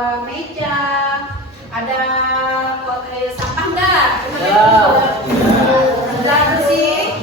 bawa meja. Ada sampah enggak? Sudah bersih?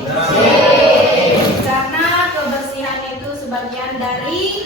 Karena kebersihan itu sebagian dari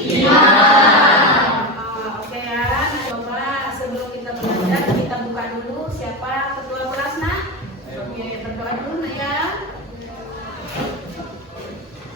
oke ya. Coba sebelum kita belajar kita buka dulu siapa ketua kelas nah. Oke, berdoa dulu nah ya.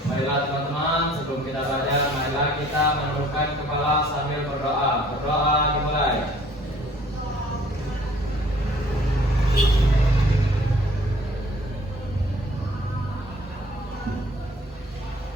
Baiklah teman-teman, sebelum kita belajar, marilah kita menundukkan kepala sambil berdoa. Berdoa dimulai.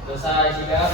Selesai sikap.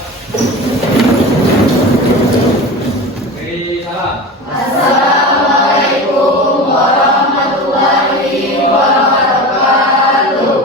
Beri salam. Assalamualaikum warahmatullahi wabarakatuh.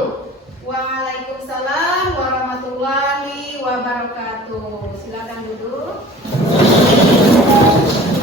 Waalaikumsalam warahmatullahi wabarakatuh. Silakan duduk.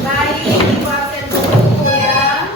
Baik, ibu absen dulu ya.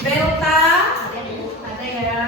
Belta, ada ya.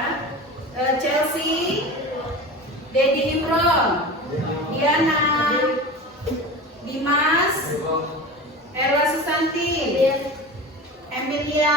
Chelsea, Dedi Imron, Diana, Dimas, Erla Susanti, Emilia,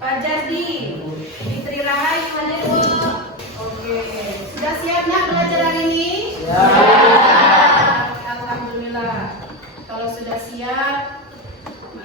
Pak Jardi, Fitri Rahai, oke, sudah siap nak belajar hari ini? Alhamdulillah. Kalau sudah siap,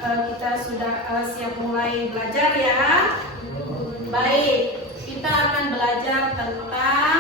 kita sudah siap mulai belajar ya. Baik, kita akan belajar tentang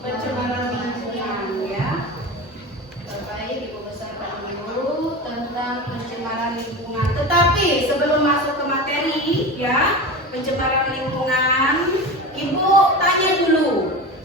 pencemaran lingkungan ya. Baik, Ibu beserkan dulu tentang pencemaran lingkungan. Tetapi sebelum masuk ke materi ya, pencemaran lingkungan, Ibu tanya dulu,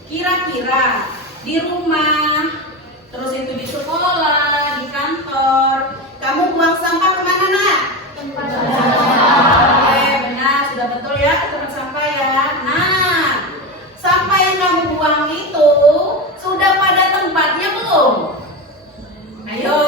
kira-kira di rumah, terus itu di sekolah, di kantor, kamu buang sampah kemana nak? Tempat sampah. Oke, benar, sudah betul ya, tempat sampah ya. Nah, sampah yang kamu buang itu sudah pada tempatnya belum? Ayo.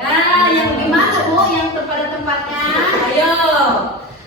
Nah, yang gimana Bu? Yang pada tempatnya? Ayo.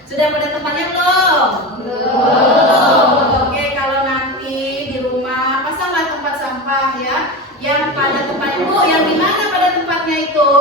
Sudah pada tempatnya belum? Belum. Oke, kalau nanti di rumah pasanglah tempat sampah ya. Yang pada tempatnya Bu, yang di mana pada tempatnya itu?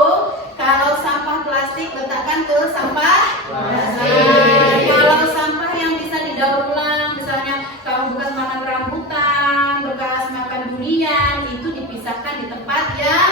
Kalau sampah plastik letakkan ke sampah plastik. Kalau sampah yang bisa didaur ulang, misalnya kamu bekas makan rambutan, bekas makan durian, itu dipisahkan di tempat yang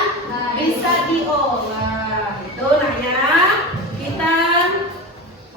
bisa diolah. Itu nah ya. Kita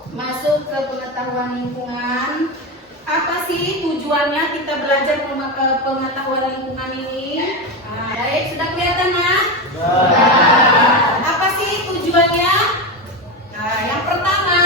masuk ke pengetahuan lingkungan. Apa sih tujuannya kita belajar pengetahuan lingkungan ini? Nah, baik, sudah kelihatan nak? Apa sih tujuannya? Nah, yang pertama,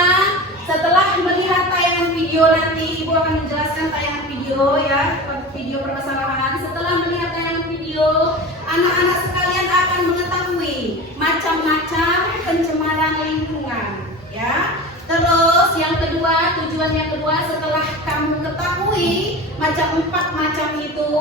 setelah melihat tayangan video nanti, Ibu akan menjelaskan tayangan video ya, video permasalahan. Setelah melihat tayangan video, anak-anak sekalian akan mengetahui macam-macam pencemaran lingkungan, ya. Terus yang kedua, tujuan yang kedua, setelah kamu ketahui macam 4 macam itu,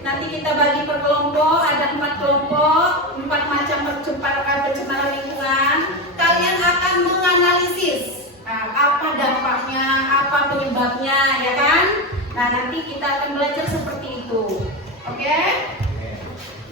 nanti kita bagi per kelompok, ada 4 kelompok, 4 macam pencemaran lingkungan. Kalian akan menganalisis apa dampaknya, apa penyebabnya, ya kan? Nah, nanti kita akan belajar seperti itu. Oke?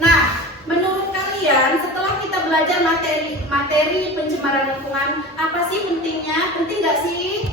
Nah, menurut kalian setelah kita belajar materi pencemaran lingkungan, apa sih pentingnya? Penting nggak sih?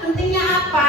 Pentingnya apa?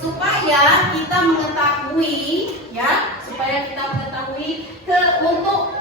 Supaya kita mengetahui, ya, untuk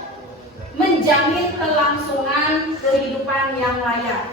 menjamin kelangsungan kehidupan yang layak.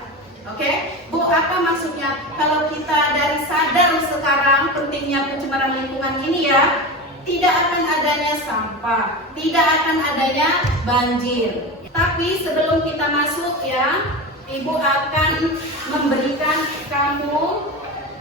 Oke, Bu, apa maksudnya? Kalau kita dari sadar sekarang pentingnya pencemaran lingkungan ini ya, tidak akan adanya sampah, tidak akan adanya banjir. Tapi sebelum kita masuk ya, Ibu akan memberikan kamu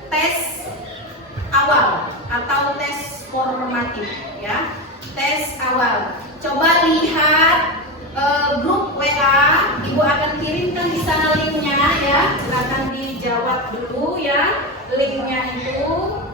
tes awal atau tes formatif ya. Tes awal. Coba lihat grup WA, Ibu akan kirimkan di sana linknya ya. Silakan dijawab dulu ya, linknya itu.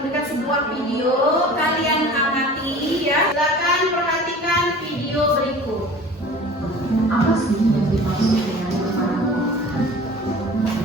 menunjukkan sebuah video, kalian amati ya. Silakan perhatikan video berikut. Apa sih yang dimaksud dengan pencemaran lingkungan?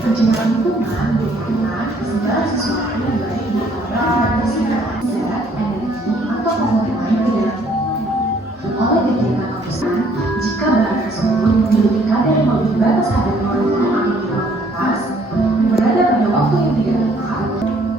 Pencemaran lingkungan merupakan segala sesuatu yang baik dilakukan pada sinar, zat, energi, atau komponen lain di dalamnya. Oleh diterima keputusan, jika barang tersebut memiliki kadar yang melebihi batas kadar normal atau di luar batas, berada pada waktu yang tidak tepat.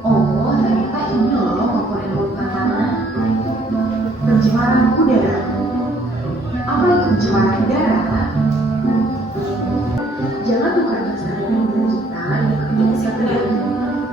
Oh, ternyata ini loh komponen polutan tanah. Pencemaran udara. Apa itu pencemaran udara? Jangan bukan melestarikan udara kita yang bisa terjadi.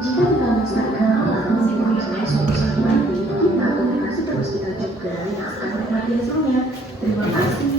Jika kita melestarikan alam, sifatnya suatu saat nanti kita atau generasi terus kita juga yang akan menikmati hasilnya. Terima kasih.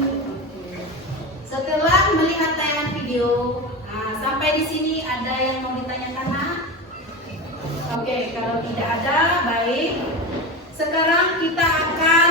Setelah melihat tayangan video, sampai di sini ada yang mau ditanyakan, Nak? Oke, kalau tidak ada, baik. Sekarang kita akan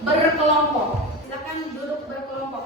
berkelompok. Silakan duduk berkelompok.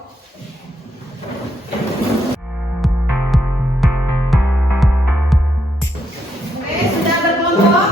Oke, sudah berkelompok?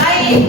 Baik.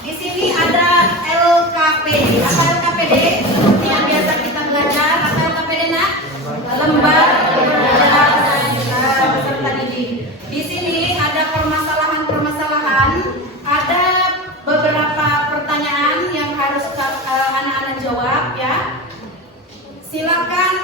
Di sini ada LKPD. Apa LKPD? Seperti yang biasa kita belajar. Apa LKPD, Nak? Lembar peserta didik. Di sini ada permasalahan-permasalahan. Ada beberapa pertanyaan yang harus anak-anak jawab ya. Silakan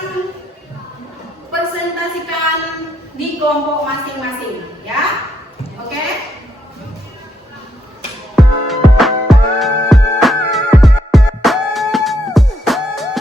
presentasikan di kelompok masing-masing ya. Oke?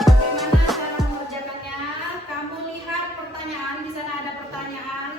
Bagaimana cara mengerjakannya? Kamu lihat pertanyaan, di sana ada pertanyaan.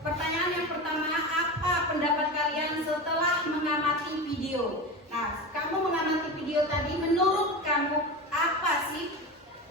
Pertanyaan yang pertama, apa pendapat kalian setelah mengamati video? Nah, kamu mengamati video tadi, menurut kamu apa sih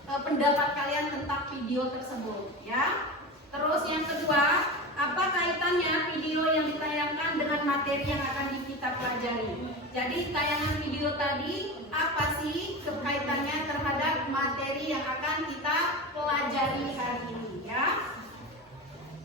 pendapat kalian tentang video tersebut? Ya. Terus yang kedua, apa kaitannya video yang ditayangkan dengan materi yang akan kita pelajari? Jadi tayangan video tadi apa sih kaitannya terhadap materi yang akan kita pelajari hari ini? Ya.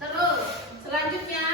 Terus selanjutnya,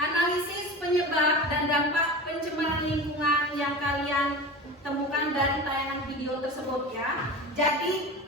analisis penyebab dan dampak pencemaran lingkungan yang kalian temukan dari tayangan video tersebut ya. Jadi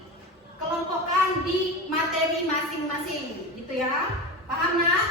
kelompokkan di materi masing-masing, gitu ya. Paham, Nak?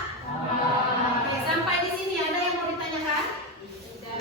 Oke, sampai di sini ada yang mau ditanyakan?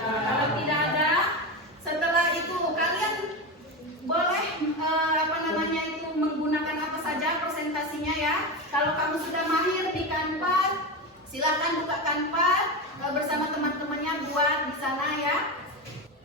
Kalau tidak ada, setelah itu kalian boleh menggunakan apa saja presentasinya ya. Kalau kamu sudah mahir di Canva, silakan buka Canva bersama teman-temannya buat di sana ya.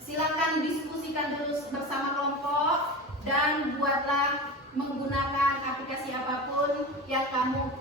Silakan diskusikan dulu bersama kelompok dan buatlah menggunakan aplikasi apapun yang kamu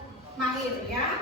mahir ya.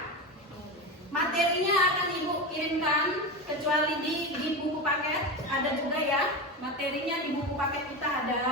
Materinya akan Ibu kirimkan kecuali di buku paket ada juga ya. Materinya di buku paket kita ada.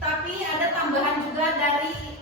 Tapi ada tambahan juga dari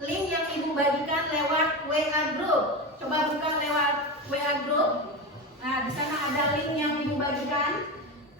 link yang Ibu bagikan lewat WA group. Coba buka lewat WA group. Nah, di sana ada link yang Ibu bagikan.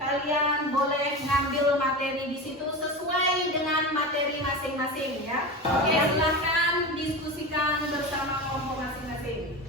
Kalian boleh ngambil materi di situ sesuai dengan materi masing-masing ya. Oke, silahkan diskusikan bersama kelompok masing-masing.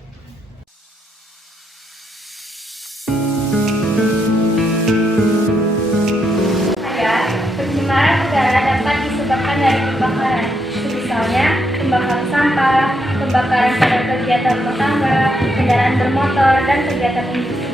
Pencemaran udara dapat disebabkan dari pembakaran, misalnya pembakaran sampah, pembakaran pada kegiatan rumah tangga, kendaraan bermotor, dan kegiatan industri.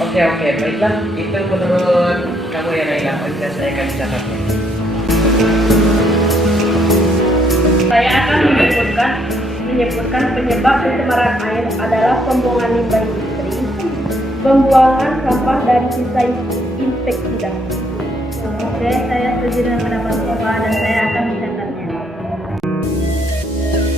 Oke, baiklah. Itu menurut kamu ya, Naila. Sudah saya akan catatnya. Saya akan menyebutkan penyebab pencemaran air adalah pembuangan limbah industri, pembuangan sampah dan sisa insektida. Oke, saya setuju dengan pendapat Bapak dan saya akan mencatatnya.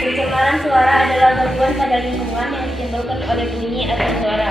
Pencemaran suara adalah gangguan pada lingkungan yang ditimbulkan oleh bunyi atau suara,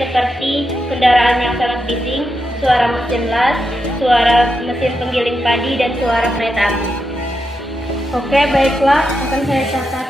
seperti kendaraan yang sangat bising, suara mesin las, suara mesin penggiling padi, dan suara kereta api. Oke, baiklah, akan saya catat.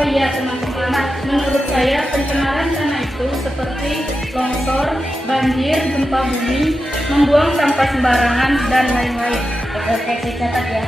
Oh iya teman-teman, menurut saya pencemaran tanah itu seperti longsor, banjir, gempa bumi, membuang sampah sembarangan, dan lain-lain. Oke, saya catat ya.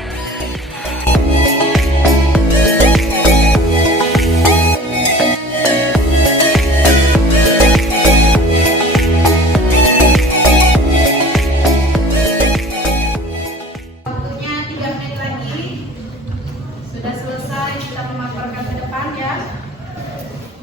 kita memaparkan ke depan ya.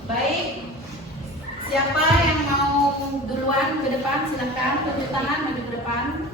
Baik, siapa yang mau duluan ke depan silakan tunjuk tangan maju ke depan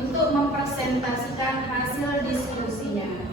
untuk mempresentasikan hasil diskusinya.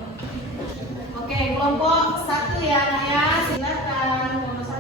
Oke, kelompok 1 ya anak ya, silakan kelompok 1.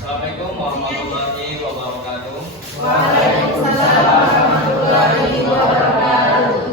Assalamualaikum warahmatullahi wabarakatuh. Waalaikumsalam warahmatullahi wabarakatuh.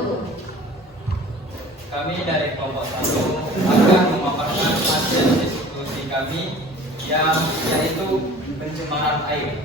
Kami dari kelompok 1 akan memaparkan hasil diskusi kami yang yaitu pencemaran air.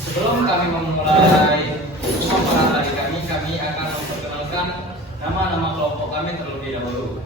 Sebelum kami memulai pemaparan dari kami akan memperkenalkan nama-nama kelompok kami terlebih dahulu.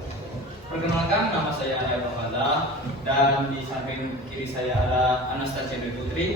Perkenalkan, nama saya Ayat Fadla dan di samping kiri saya ada Anastasia Dwi Putri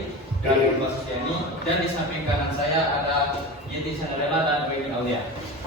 dan Mbak Susiani, dan di samping kanan saya ada Yeti Sandarela dan Wemi Aulia.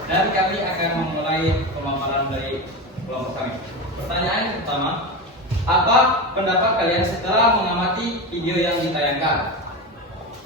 Dan kami akan memulai pemaparan dari kelompok kami. Pertanyaan pertama, apa pendapat kalian setelah mengamati video yang ditayangkan?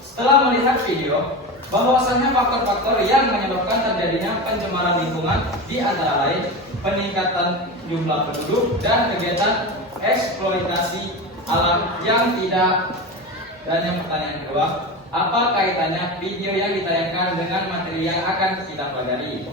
Setelah melihat video, bahwasannya faktor-faktor yang menyebabkan terjadinya pencemaran lingkungan di antara lain peningkatan jumlah penduduk dan kegiatan eksploitasi alam yang tidak. Dan yang pertanyaan kedua, apa kaitannya video yang ditayangkan dengan materi yang akan kita pelajari?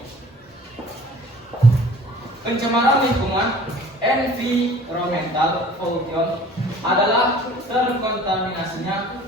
Pencemaran lingkungan environmental pollution adalah terkontaminasinya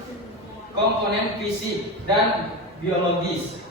komponen fisik dan biologis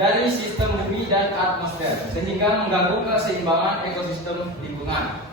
dari sistem bumi dan atmosfer sehingga mengganggu keseimbangan ekosistem lingkungan.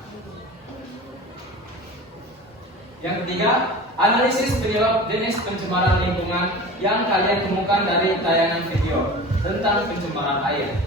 Yang ketiga, analisis penyebab jenis pencemaran lingkungan yang kalian temukan dari tayangan video tentang pencemaran air.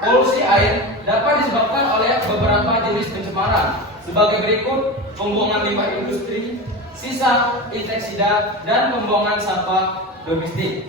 Polusi air dapat disebabkan oleh beberapa jenis pencemaran sebagai berikut: pembuangan limbah industri, sisa inseksida, dan pembuangan sampah domestik.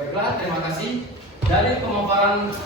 Baiklah, terima kasih. Dari pemaparan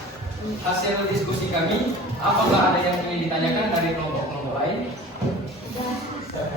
hasil diskusi kami, apakah ada yang ingin ditanyakan dari kelompok-kelompok lain?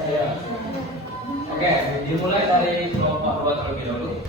Ya. Oke, dimulai dari kelompok 2 terlebih dahulu.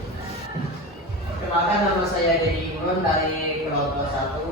Perkenalkan, nama saya Dedi Imron dari kelompok 1.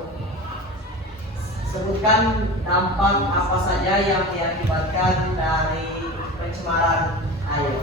Sebutkan dampak apa saja yang diakibatkan dari pencemaran air.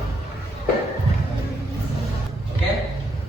Oke,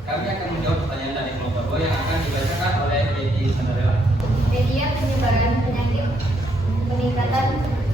kami akan menjawab pertanyaan dari kelompok 2 yang akan dibacakan oleh Yeti Sandarela. Media penyebaran penyakit, peningkatan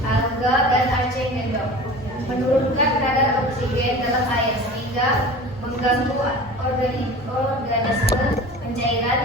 alga dan arceng gendong, menurunkan kadar oksigen dalam air sehingga mengganggu organisme pencairan,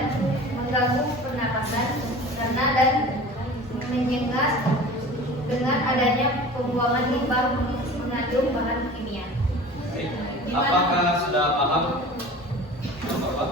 mengganggu pernapasan, karena dan menyengat dengan adanya pembuangan limbah mengandung bahan kimia. Baik, apakah sudah paham? Bapak?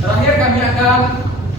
Terakhir kami akan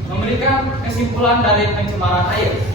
memberikan kesimpulan dari pencemaran air.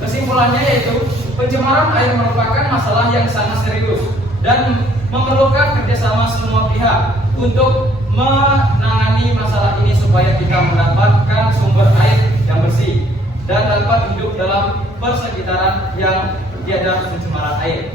Kesimpulannya yaitu pencemaran air merupakan masalah yang sangat serius dan memerlukan kerjasama semua pihak untuk menangani masalah ini supaya kita mendapatkan sumber air yang bersih dan dapat hidup dalam persekitaran yang tiada pencemaran air.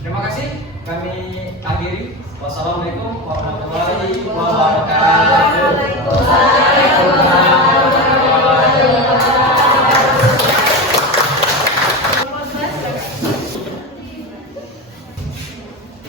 Terima kasih. Kami akhiri. Wassalamualaikum warahmatullahi wabarakatuh.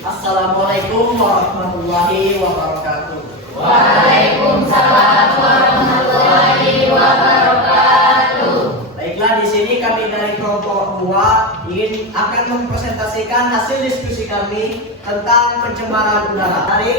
Assalamualaikum warahmatullahi wabarakatuh. Waalaikumsalam warahmatullahi wabarakatuh. Baiklah, di sini kami dari kelompok 2 akan mempresentasikan hasil diskusi kami tentang pencemaran udara. Dari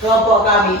kelompok kami,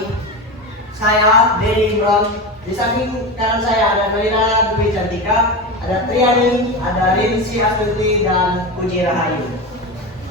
saya Dedi Imron. Di samping kanan saya ada Melina Dwi Cantika, ada Triani, ada Rinsi Astuti, dan Puji Rahayu.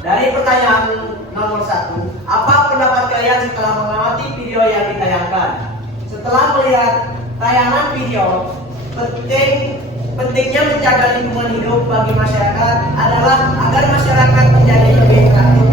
Dari pertanyaan nomor 1, apa pendapat kalian setelah mengamati video yang ditayangkan? Setelah melihat tayangan video, pentingnya menjaga lingkungan hidup bagi masyarakat adalah agar masyarakat menjadi lebih teratur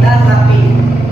dan rapi,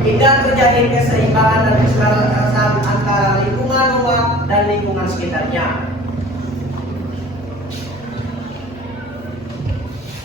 tidak terjadi keseimbangan dan keselarasan antara lingkungan luar dan lingkungan sekitarnya.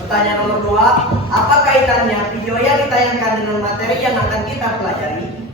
Pertanyaan nomor 2, apa kaitannya video yang ditayangkan dengan materi yang akan kita pelajari?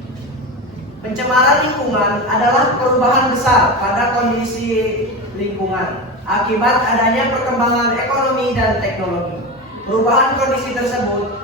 Pencemaran lingkungan adalah perubahan besar pada kondisi lingkungan akibat adanya perkembangan ekonomi dan teknologi. Perubahan kondisi tersebut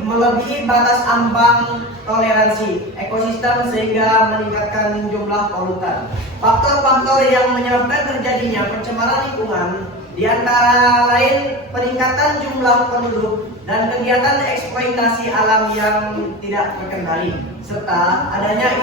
melebihi batas ambang toleransi ekosistem sehingga meningkatkan jumlah polutan. Faktor-faktor yang menyebabkan terjadinya pencemaran lingkungan di antara lain peningkatan jumlah penduduk dan kegiatan eksploitasi alam yang tidak terkendali, serta adanya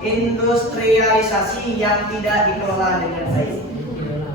industrialisasi yang tidak dikelola dengan baik.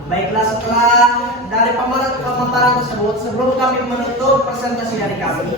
Baiklah, setelah dari pemaparan tersebut, sebelum kami menutup presentasi dari kami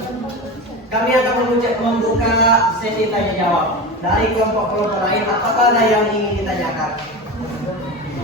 akan membuka sesi tanya jawab dari kelompok-kelompok lain. Apakah ada yang ingin ditanyakan?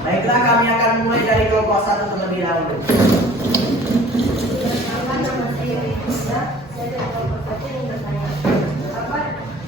Baiklah, kami akan mulai dari kelompok 1 terlebih dahulu. Nama saya Rita, saya dari kelompok 1 ingin bertanya,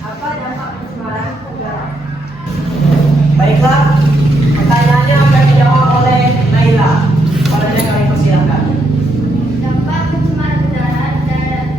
apa dampak pencemaran udara? Baiklah, pertanyaannya akan dijawab oleh Naila. Padanya kami persilahkan. Dampak pencemaran udara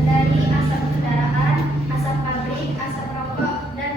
dari asap kendaraan, asap pabrik, asap rokok, dan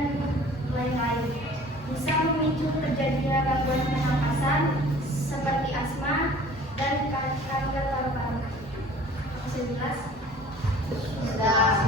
lain-lain bisa memicu terjadinya gangguan pernapasan seperti asma dan kanker paru-paru. Masih jelas? Sudah.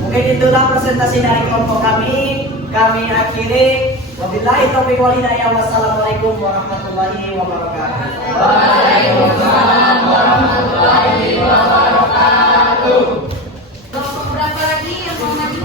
Mungkin itulah presentasi dari kelompok kami. Kami akhiri. Wabillahi taufiq wal hidayah. Wassalamualaikum warahmatullahi wabarakatuh. Waalaikumsalam warahmatullahi wabarakatuh. Kelompok berapa lagi yang mau maju?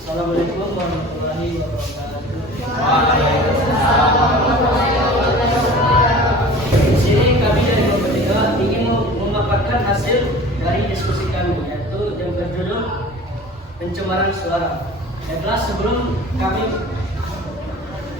Assalamualaikum warahmatullahi wabarakatuh. Waalaikumsalam warahmatullahi wabarakatuh. Di sini kami dari kelompok 3 ingin memaparkan hasil dari diskusi kami, yaitu yang berjudul pencemaran suara. Baiklah, sebelum kami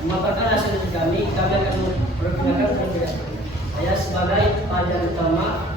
memaparkan hasil kami akan memperkenalkan terlebih dahulu. Saya sebagai pelajar utama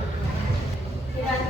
dan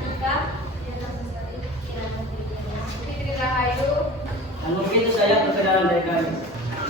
mungkin saya perkenalan dari kami.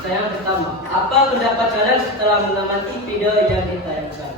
Yang pertama, apa pendapat kalian setelah mengamati video yang ditayangkan?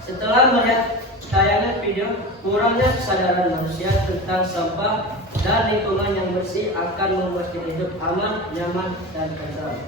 Setelah melihat tayangan video, kurangnya kesadaran manusia tentang sampah dan lingkungan yang bersih akan membuat hidup aman, nyaman, dan tentram.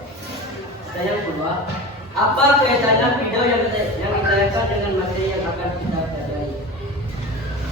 Dan yang kedua, apa kaitannya video yang ditayangkan dengan materi yang akan kita pelajari?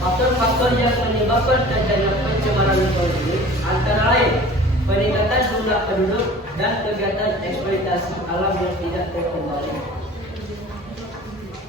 Faktor-faktor yang menyebabkan terjadinya pencemaran lingkungan ini antara lain peningkatan jumlah penduduk dan kegiatan eksploitasi alam yang tidak terkendali.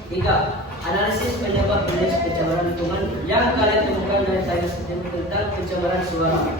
3. Analisis penyebab jenis pencemaran lingkungan yang kalian temukan dari sains tentang pencemaran suara.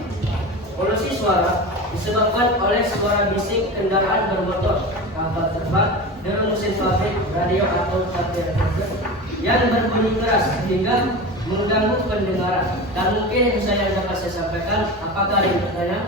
Polusi suara disebabkan oleh suara bising kendaraan bermotor, kapal terbang, deru mesin pabrik, radio atau television yang berbunyi keras hingga mengganggu pendengaran. Dan mungkin yang saya dapat saya sampaikan, apakah ada yang bertanya?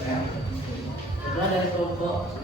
Saya dari kelompok.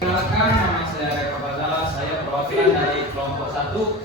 Silakan, nama saya Reka Fazala, saya perwakilan dari kelompok 1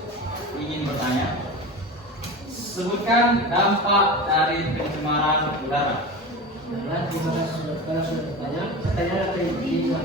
ingin bertanya. Sebutkan dampak dari pencemaran udara. Terima kasih sudah bertanya. Pertanyaan apa ini?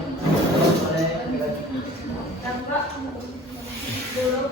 Dampak dulu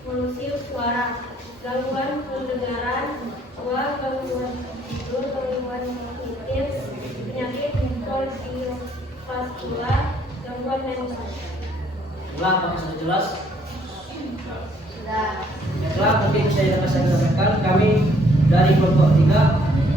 polusi suara, gangguan pendengaran, gangguan tidur, gangguan kognitif, penyakit kardiovaskular, gangguan mental. Apakah sudah jelas? Sudah. Baiklah, mungkin saya dapat saya sampaikan, kami dari kelompok 3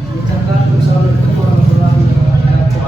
mengucapkan assalamualaikum warahmatullahi wabarakatuh.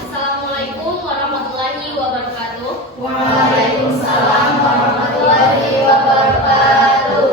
Assalamualaikum warahmatullahi wabarakatuh. Waalaikumsalam warahmatullahi wabarakatuh.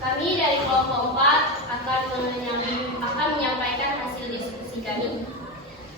Kami dari kelompok 4 akan menyampaikan hasil diskusi kami.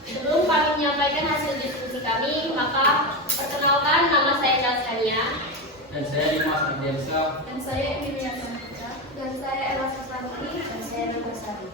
Sebelum kami menyampaikan hasil diskusi kami, maka perkenalkan, nama saya Caskania. Dan saya Dimas Ardiansa. Dan saya Emilia Santika. Dan saya Ella Susanti. Dan saya Nanda Sari.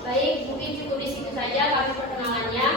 Baik, mungkin cukup di situ saja kami perkenalannya.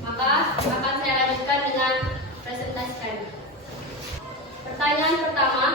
Maka akan saya lanjutkan dengan presentasi kami. Pertanyaan pertama,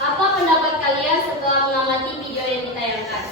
apa pendapat kalian setelah mengamati video yang ditayangkan?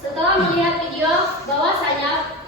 Setelah melihat video, bahwasanya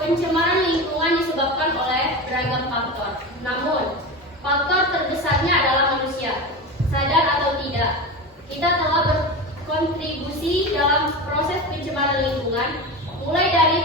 pencemaran lingkungan disebabkan oleh beragam faktor. Namun, faktor terbesarnya adalah manusia. kita telah berkontribusi dalam proses pencemaran lingkungan, mulai dari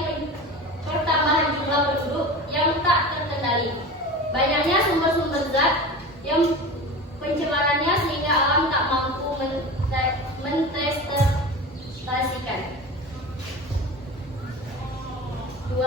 pertambahan jumlah penduduk yang tak terkendali, banyaknya sumber-sumber zat yang pencemarannya sehingga alam tak mampu menterstasikan. 2.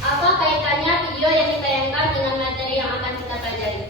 Apa kaitannya video yang ditayangkan dengan materi yang akan kita pelajari?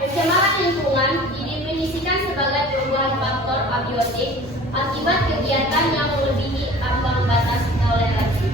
Pencemaran lingkungan didefinisikan sebagai perubahan faktor abiotik akibat kegiatan yang melebihi ambang batas toleransi.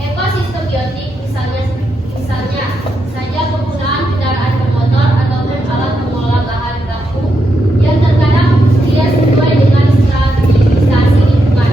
Ekosistem biotik misalnya saja penggunaan kendaraan bermotor ataupun alat pengolah bahan baku yang terkadang tidak sesuai dengan stabilisasi lingkungan.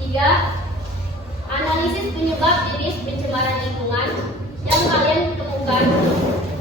3. Analisis penyebab jenis pencemaran lingkungan yang kalian temukan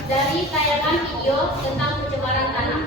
dari tayangan video tentang pencemaran tanah.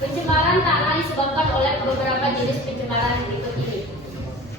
Pencemaran tanah disebabkan oleh beberapa jenis pencemaran berikut ini.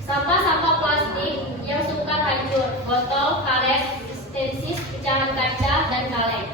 Sampah-sampah plastik yang sukar hancur, botol, karet, stensis, pecahan kaca, dan kaleng.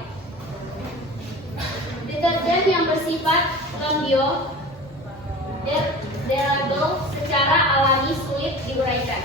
Deterjen yang bersifat non-biodegradable secara alami sulit diuraikan.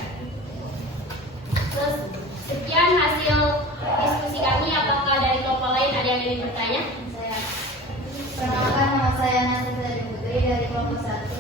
Sekian hasil diskusi kami. Apakah dari kelompok lain ada yang ingin bertanya? Perkenalkan, nama saya Nasir Putri dari kelompok 1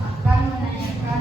akan menanyakan,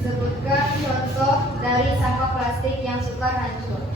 sebutkan contoh dari sampah plastik yang sukar hancur.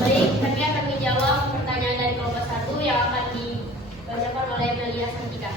Baik, kami akan menjawab pertanyaan dari kelompok 1 yang akan dibacakan oleh Melia Santika.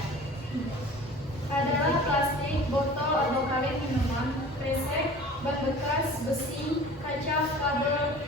Adalah plastik, botol atau kaleng minuman, kresek, ban bekas, besi, kaca, kabel,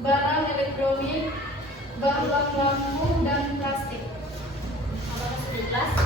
barang elektronik, bahan lampu, dan plastik. Apakah sudah jelas?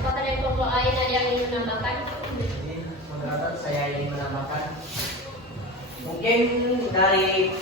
Apakah dari kelompok lain ada yang ingin menambahkan? Moderator, saya ingin menambahkan, mungkin dari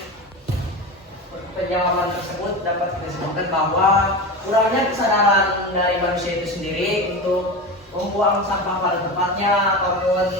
penjawaban tersebut dapat disebutkan bahwa kurangnya kesadaran dari manusia itu sendiri untuk membuang sampah pada tempatnya ataupun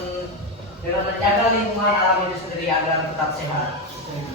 dengan menjaga lingkungan alam itu sendiri agar tetap sehat,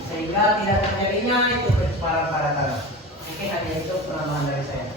sehingga tidak terjadinya itu pencemaran pada tanah. Mungkin hanya itu penambahan dari saya.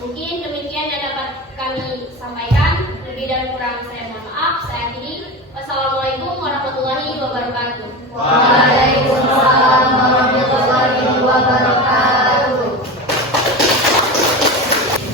Mungkin demikian yang dapat kami sampaikan. Lebih dan kurang saya mohon maaf. Saya akhiri. Wassalamualaikum warahmatullahi wabarakatuh. Waalaikumsalam warahmatullahi wabarakatuh.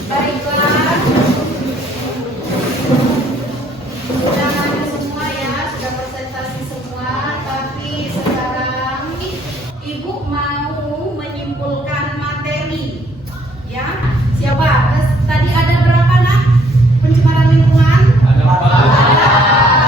Baiklah, sudah hadir semua ya, sudah presentasi semua. Tapi sekarang Ibu mau menyimpulkan materi, ya. Siapa? Tadi ada berapa nak pencemaran lingkungan? Ada 4.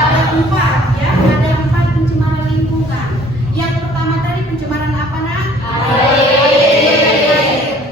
Ada 4, ya. Ada 4 pencemaran lingkungan. Yang pertama tadi pencemaran apa nak? Air.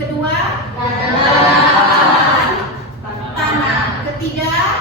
Kedua? Tanah. Ketiga?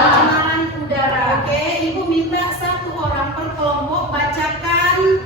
Pencemaran udara. Oke, Ibu minta satu orang per kelompok bacakan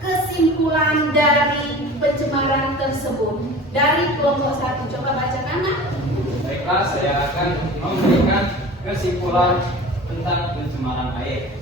kesimpulan dari pencemaran tersebut. Dari kelompok 1, coba bacakan nak. Baiklah, saya akan memberikan kesimpulan tentang pencemaran air.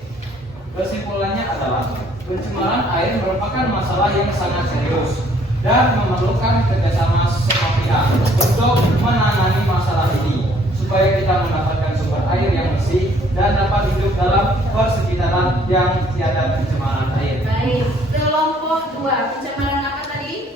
Kesimpulannya adalah pencemaran air merupakan masalah yang sangat serius dan memerlukan kerjasama semua pihak untuk menangani masalah ini supaya kita mendapatkan sumber air yang bersih dan dapat hidup dalam persekitaran yang tiada pencemaran air. Baik, kelompok 2, pencemaran apa tadi?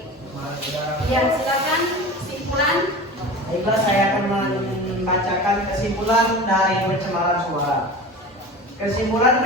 Ya, silakan kesimpulan. Baiklah, saya akan membacakan kesimpulan dari pencemaran suara. Kesimpulan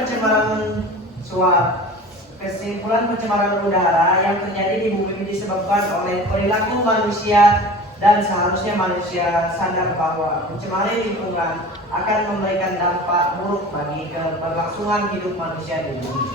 pencemaran udara yang terjadi di bumi disebabkan oleh perilaku manusia dan seharusnya manusia sadar bahwa pencemaran lingkungan akan memberikan dampak buruk bagi keberlangsungan hidup manusia di bumi.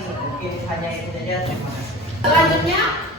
Mungkin hanya itu saja. Terima kasih. Selanjutnya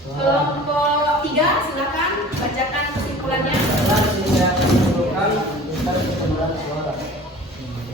kelompok 3, silakan bacakan kesimpulannya.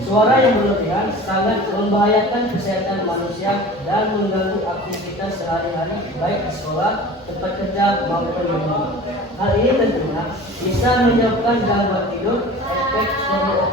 Suara yang berlebihan sangat membahayakan kesehatan manusia dan mengganggu aktivitas sehari-hari baik di sekolah, tempat kerja maupun di rumah. Hal ini tentunya bisa menyebabkan gangguan tidur, efek suara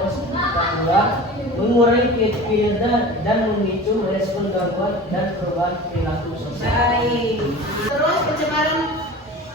luar, mengurangi kinerja dan memicu respon gangguan dan perubahan perilaku sosial. Baik. Terus pencemaran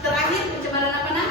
terakhir, pencemaran apa nak?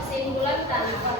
Kesimpulan tanah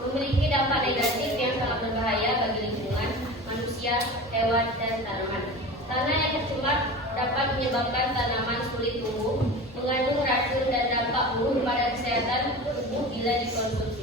memiliki dampak negatif yang sangat berbahaya bagi lingkungan, manusia, hewan, dan tanaman. Tanah yang tercemar dapat menyebabkan tanaman sulit tumbuh, mengandung racun dan dampak buruk pada kesehatan tubuh bila dikonsumsi.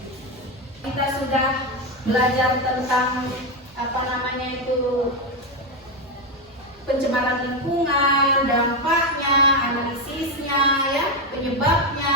Kita sudah belajar tentang apa namanya itu pencemaran lingkungan, dampaknya, analisisnya, ya, penyebabnya.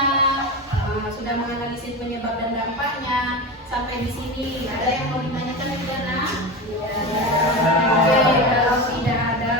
Sudah menganalisis penyebab dan dampaknya. Sampai di sini ada yang mau ditanyakan juga, nak? Oke, kalau tidak ada,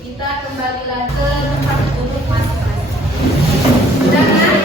kita kembali lagi ke tempat duduk masing-masing. Sudah, nak?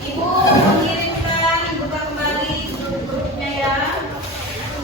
Ibu mengirimkan, buka kembali grup-grupnya ya.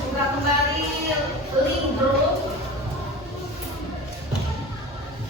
Buka kembali link grup.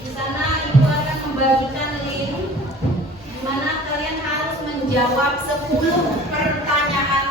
Di sana ibu akan membagikan link di mana kalian harus menjawab 10 pertanyaan,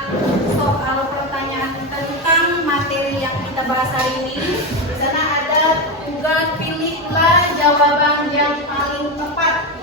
soal pertanyaan tentang materi yang kita bahas hari ini. Di sana ada tugas pilihlah jawaban yang paling tepat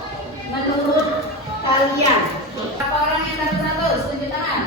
menurut kalian. Berapa orang yang dapat 100? Tunjuk tangan.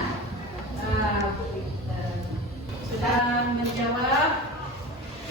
Sudah menjawab.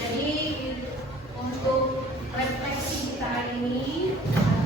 Jadi untuk refleksi kita hari ini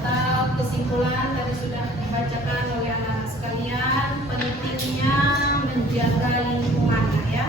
atau kesimpulan tadi sudah dibacakan oleh anak-anak sekalian, pentingnya menjaga lingkungan, ya.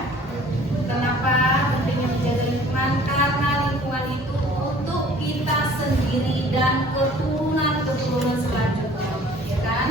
Kenapa pentingnya menjaga lingkungan? Karena lingkungan itu untuk kita sendiri dan keturunan-keturunan selanjutnya, ya kan?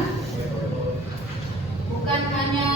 Bukan hanya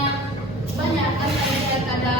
banyak kan ada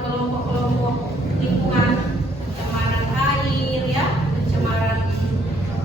kelompok-kelompok lingkungan, pencemaran air, ya, pencemaran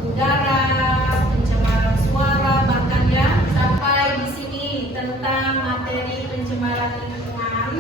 udara, pencemaran suara, bahkan ya sampai di sini tentang materi pencemaran lingkungan.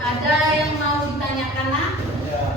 Ada yang mau ditanyakan, nak? Ya,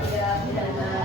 tidak ada.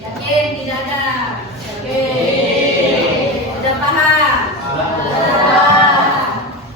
Yakin tidak ada? Oke. Sudah paham?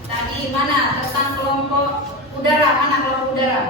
Tadi mana tentang kelompok udara? Mana kelompok udara?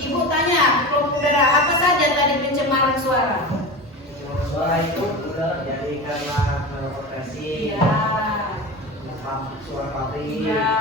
Ibu tanya kelompok udara apa saja tadi pencemaran suara? Suara itu udah jadi karena operasi, Iya. suara pabrik. Iya.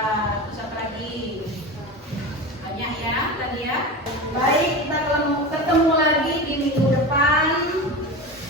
Terus apa lagi? Banyak ya tadi ya. Baik, kita ketemu lagi di minggu depan.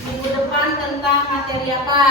Minggu depan tentang materi apa?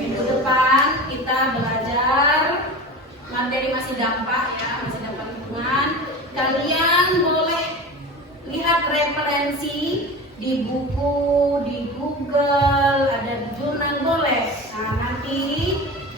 Minggu depan kita belajar materi masih dampak, ya, masih dampak lingkungan. Kalian boleh lihat referensi di buku, di Google, ada di jurnal, boleh. Nah, nanti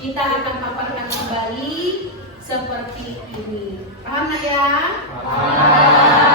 kita akan paparkan kembali seperti ini. Paham nggak ya?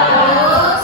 Terus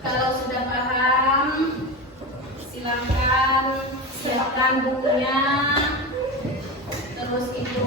kalau sudah paham, silakan siapkan bukunya. Terus itu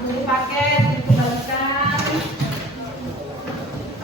beli paket dikembalikan.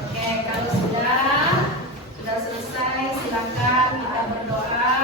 Oke, kalau sudah selesai, silakan kita berdoa.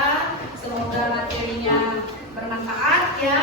Semoga materinya bermanfaat, ya.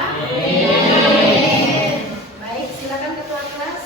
Baik, silakan ketua kelas.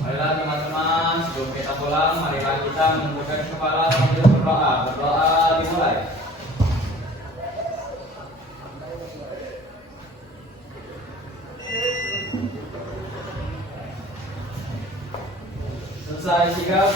Marilah teman-teman, sebelum kita pulang, marilah kita menundukkan kepala sambil berdoa. Berdoa dimulai. Selesai sigap.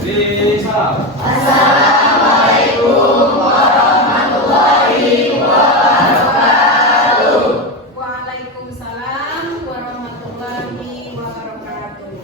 Beri salam. Assalamualaikum warahmatullahi wabarakatuh. Waalaikumsalam warahmatullahi wabarakatuh.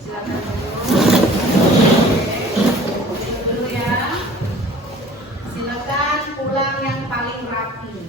Silakan dulu ya. Silakan pulang yang paling rapi.